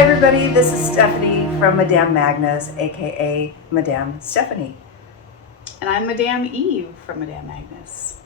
Hi everybody, this is Stephanie from Madame Magnus, aka Madame Stephanie. And I'm Madame Eve from Madame Magnus.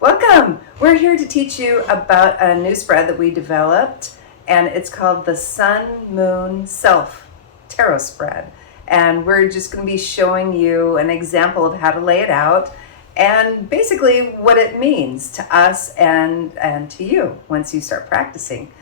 Welcome! We're here to teach you about a new spread that we developed, and it's called the Sun, Moon, Self Tarot Spread. And we're just going to be showing you an example of how to lay it out and basically what it means to us and to you once you start practicing.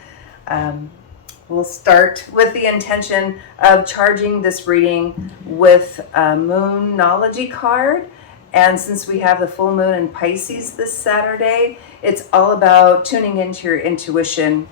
We'll start with the intention of charging this reading with a Moonology card. And since we have the full moon in Pisces this Saturday, it's all about tuning into your intuition.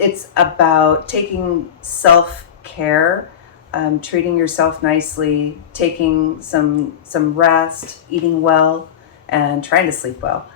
It's about taking self-care, treating yourself nicely, taking some rest, eating well, and trying to sleep well.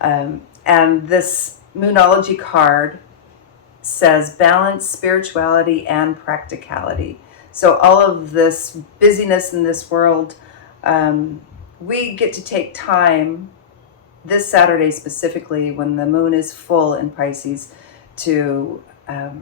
And this Moonology card says balance, spirituality, and practicality. So all of this busyness in this world, we get to take time this Saturday specifically when the moon is full in Pisces to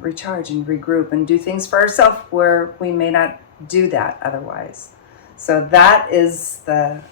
recharge and regroup and do things for ourselves where we may not do that otherwise. So that is the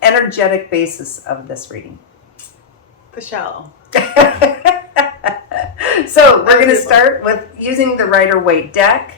energetic basis of this reading. The shell. So we're going to start with using the Rider-Waite deck.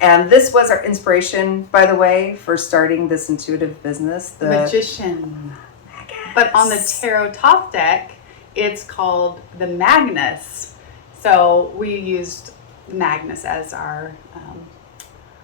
And this was our inspiration, by the way, for starting this intuitive business. The Magician. Magnus. But on the tarot top deck, it's called the Magnus. So we used Magnus as our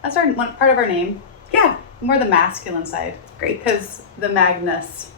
one part of our name. Yeah. More the masculine side. Great. Because the Magnus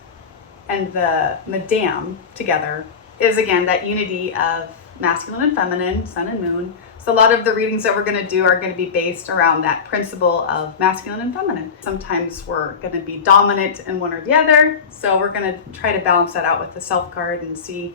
and the Madame together is, again, that unity of masculine and feminine, sun and moon. So a lot of the readings that we're going to do are going to be based around that principle of masculine and feminine. Sometimes we're going to be dominant in one or the other. So we're going to try to balance that out with the self card and see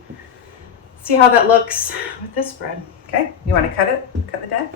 how that looks with this spread. Okay. You want to cut it? Cut the deck?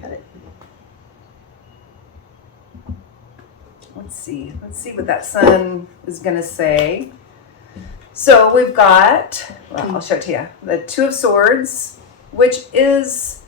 Cut it. Let's see what that sun is going to say. So we've got, I'll show it to you, the Two of Swords, which is,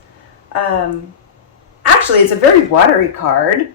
actually it's a very watery card,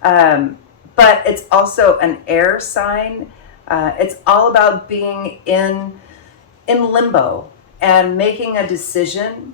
but it's also an air sign. It's all about being in limbo and making a decision.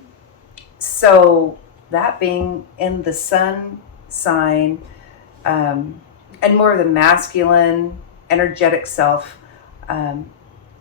So that being in the sun sign, and more of the masculine, energetic self,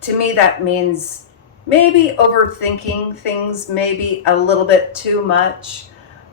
to me, that means maybe overthinking things, maybe a little bit too much.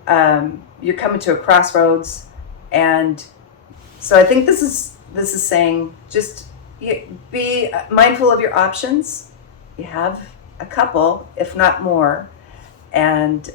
You're coming to a crossroads, and so I think this is saying just be mindful of your options. You have a couple, if not more, and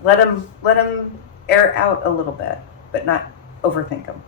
let them air out a little bit, but not overthink them.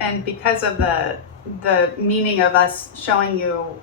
And because of the meaning of us showing you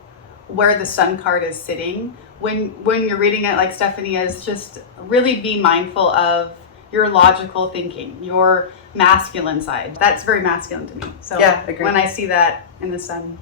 where the sun card is sitting, when you're reading it like Stephanie is, just really be mindful of your logical thinking, your masculine side. That's very masculine to me. So yeah, agreed. When I see that in the sun,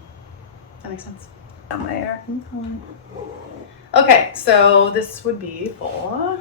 that makes sense. On my air. Okay, so this would be for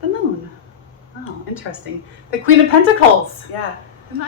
the moon. Oh, interesting. The Queen of Pentacles. Yeah.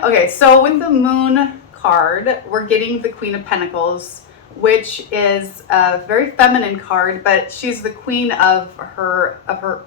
Okay, so with the moon card, we're getting the Queen of Pentacles, which is a very feminine card, but she's the queen of her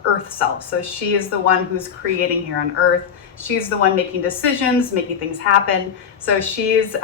earth self. So she is the one who's creating here on earth. She's the one making decisions, making things happen. So she's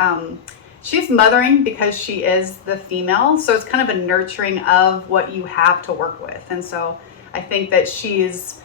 mothering because she is the female. So it's kind of a nurturing of what you have to work with. And so I think that she's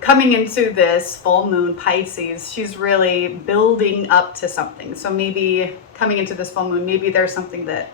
coming into this full moon Pisces, she's really building up to something. So maybe coming into this full moon, maybe there's something that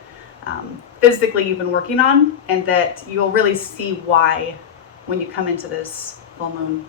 physically you've been working on, and that you'll really see why when you come into this full moon.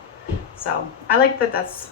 So I like that. That's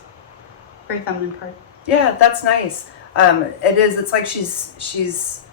a very feminine card. Yeah, that's nice. It is. It's like she's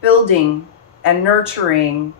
building and nurturing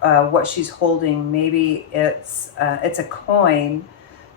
what she's holding. Maybe it's a coin,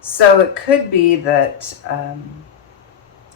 so it could be that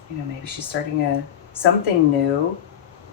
maybe she's starting something new.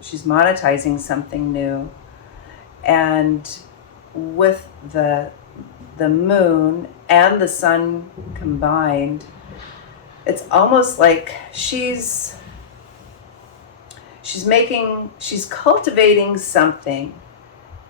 She's monetizing something new, And with the moon and the sun combined, it's almost like she's cultivating something,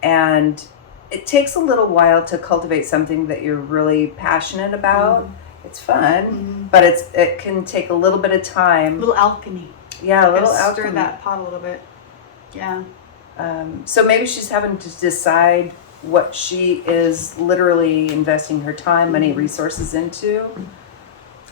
and it takes a little while to cultivate something that you're really passionate about. It's fun, but it can take a little bit of time. A little alchemy. Yeah, a little Stir alchemy. that pot a little bit. Yeah. So maybe she's having to decide what she is literally investing her time, money, resources into.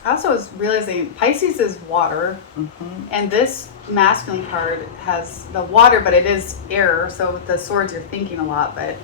I also was realizing Pisces is water, and this masculine card has the water, but it is air. So with the swords, you're thinking a lot, but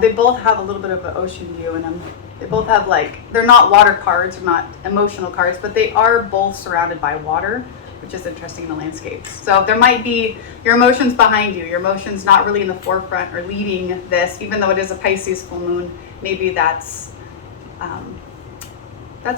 they both have a little bit of an ocean view in them. They both have they're not water cards, they're not emotional cards, but they are both surrounded by water, which is interesting in the landscape. So there might be your emotions behind you, your emotions not really in the forefront or leading this, even though it is a Pisces full moon. Maybe that's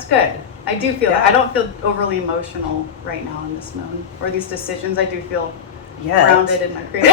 good. I do feel I don't feel overly emotional right now in this moon or these decisions. I do feel grounded in my creative.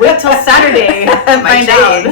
Wait till Saturday to find out.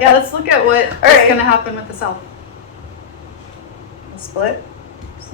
Yeah, let's look at what's going to happen with the self. Split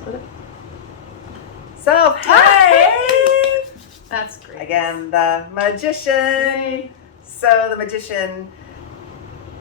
it. Self. Hi. That's great. Again, the Magician. Yay. So the Magician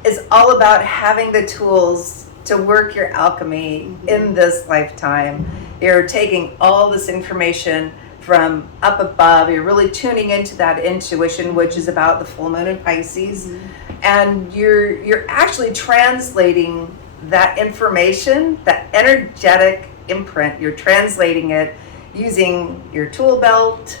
is all about having the tools to work your alchemy in this lifetime. You're taking all this information from up above. You're really tuning into that intuition, which is about the full moon in Pisces, and you're actually translating that information, that energetic imprint. You're translating it using your tool belt,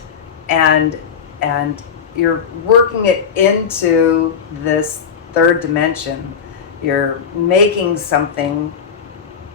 and you're working it into this third dimension. You're making something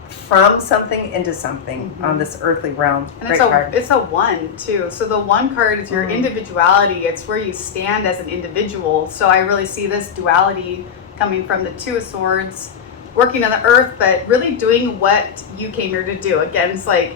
from something into something on this earthly realm. And it's a one too. So the one card is your individuality. It's where you stand as an individual. So I really see this duality coming from the Two of Swords, working on the earth, but really doing what you came here to do. Again, it's like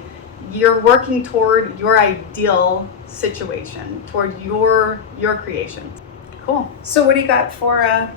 you're working toward your ideal situation, toward your creation. Cool. So what do you got for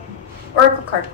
oracle card?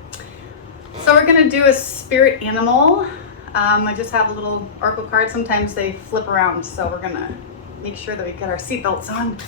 So we're gonna do a spirit animal. I just have a little oracle card. Sometimes they flip around, so we're gonna make sure that we get our seatbelts on.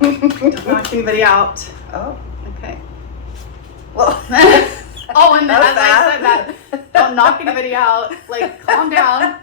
Don't knock anybody out. Oh, okay. Well. Oh, and as I said that, don't knock anybody out. Calm down.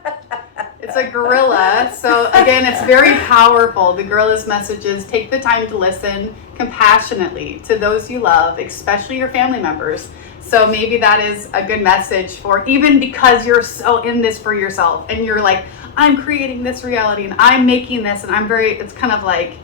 It's a gorilla. So again, it's very powerful. The gorilla's message is take the time to listen compassionately to those you love, especially your family members. So maybe that is a good message for, even because you're so in this for yourself and you're like, I'm creating this reality and I'm making this, and it's kind of like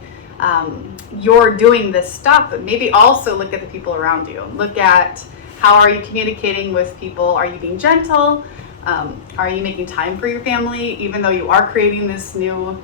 you're doing this stuff, but maybe also look at the people around you. Look at how are you communicating with people? Are you being gentle? Are you making time for your family, even though you are creating this new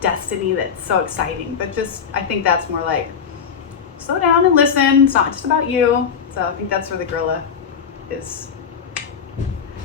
destiny that's so exciting? But I think that's more like, slow down and listen. It's not just about you. So I think that's where the gorilla is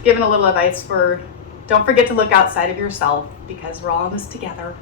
giving a little advice for, don't forget to look outside of yourself, because we're all in this together.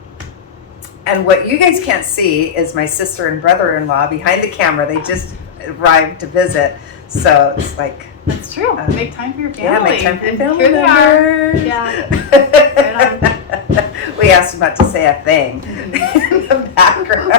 And what you guys can't see is my sister and brother-in-law behind the camera. They just arrived to visit. So it's like... That's true. Make time for your family. Yeah, make time for your family here members. They are. Yeah. Right We asked them not to say a thing in the background.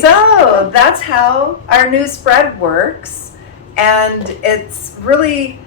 So that's how our new spread works. And it's really,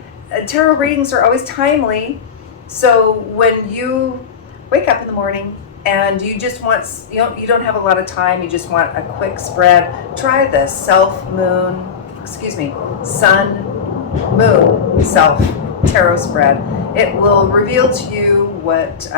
tarot readings are always timely. So when you wake up in the morning and you just want, you don't have a lot of time, you just want a quick spread, try this sun, moon, self tarot spread. It will reveal to you what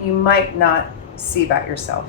you might not see about yourself.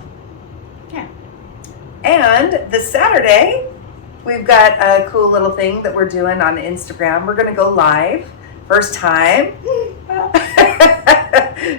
Yeah. And this Saturday, we've got a cool little thing that we're doing on Instagram. We're going to go live. First time.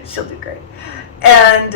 She'll do great. And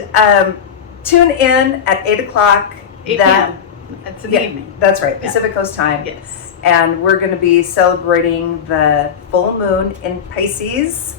tune in at 8 o'clock. 8 p.m. It's in the evening. That's right. Pacific Coast time. Yes. And we're going to be celebrating the full moon in Pisces.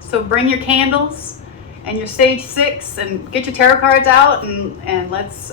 So bring your candles and your stage 6 and get your tarot cards out and let's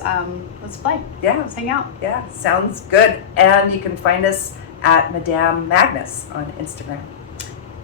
play. Yeah. Let's hang out. Yeah, sounds good. And you can find us at Madame Magnus on Instagram.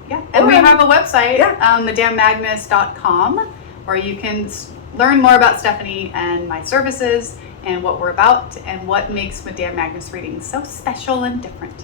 Yeah, and we Alright. have a website, Yeah. madamemagnus.com, where you can learn more about Stephanie and my services and what we're about and what makes Madame Magnus readings so special and different.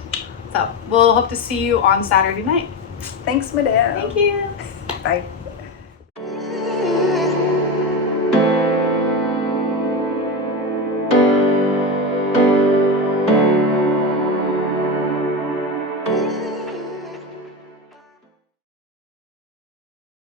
So we'll hope to see you on Saturday night. Thanks, Madame. Thank you. Bye.